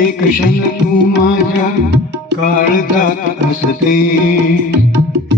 एक क्षण तू माझ्या काळजात असते,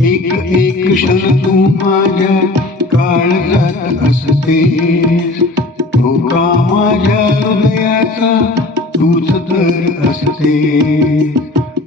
एक क्षण तू माझ्या काळजात असते, धोका माझ्या हृदयाचा तूच तर असते,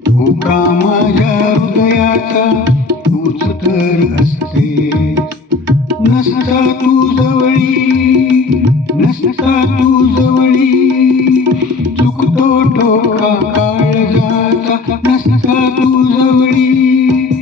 धोका माझ्या हृदयाचा तूच तर असते. नसता तू जवळी, नसता तू जवळी, चुकतो धोका काळजाचा. नसता तू जवळी,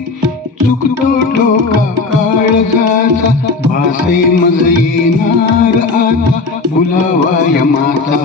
चुकतो धोका काळजाचा. भासे मज येणार आता बुलावा यमाचा,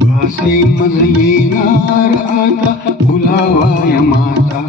भासे मज येणार आता बुलावा यमाचा.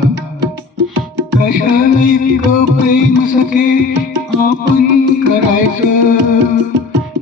कशाला इतकं प्रेम सखे आपण करायचं,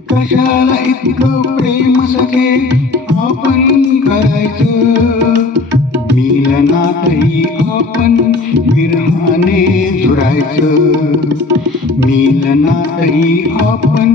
कशाला इतकं प्रेम सखे आपण करायचं. मिलनातही आपण विरहाने झुरायचं, मिलनातही आपण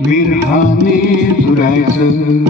विरहाने झुरायचं.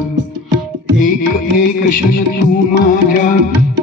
एक क्षण तू माझ्या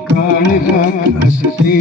काळजात असते,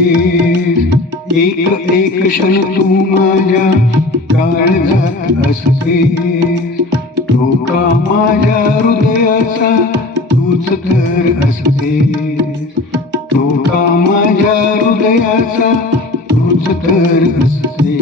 एक क्षण तू माझ्या काळजात असते, धोका माझ्या हृदयाचा तूच तर असते, धोका माझ्या हृदयाचा तूच तर असते.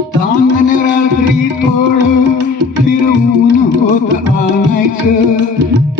चांदण रात्री थोडं फिरवून होत आणायचं,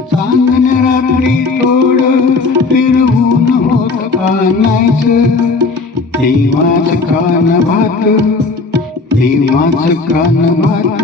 चांदण रात्री थोडं फिरवून होत आणायचं. तेव्हाच कान भात, तेव्हाच कान भात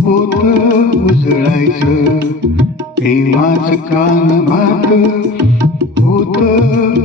होत उजळायचं, तेव्हाच कान भात होत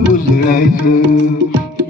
उजळायचं.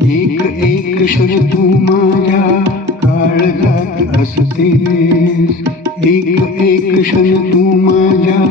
एक क्षण तू माझ्या काळजात असतेस, एक क्षण तू माझ्या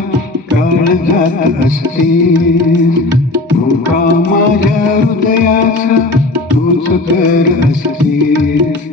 काळजात असतेस, धोका माझ्या हृदयाचा तूच तर असतेस,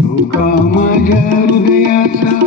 धोका माझ्या हृदयाचा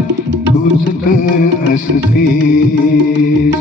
तूच तर असतेस.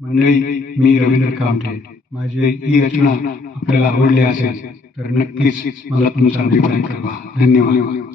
मंडळी, मी रवींद्र कामठे. माझी ही रचना आपल्याला आवडली असेल तर नक्कीच मला तुमचा अभिप्राय कळवा. धन्यवाद.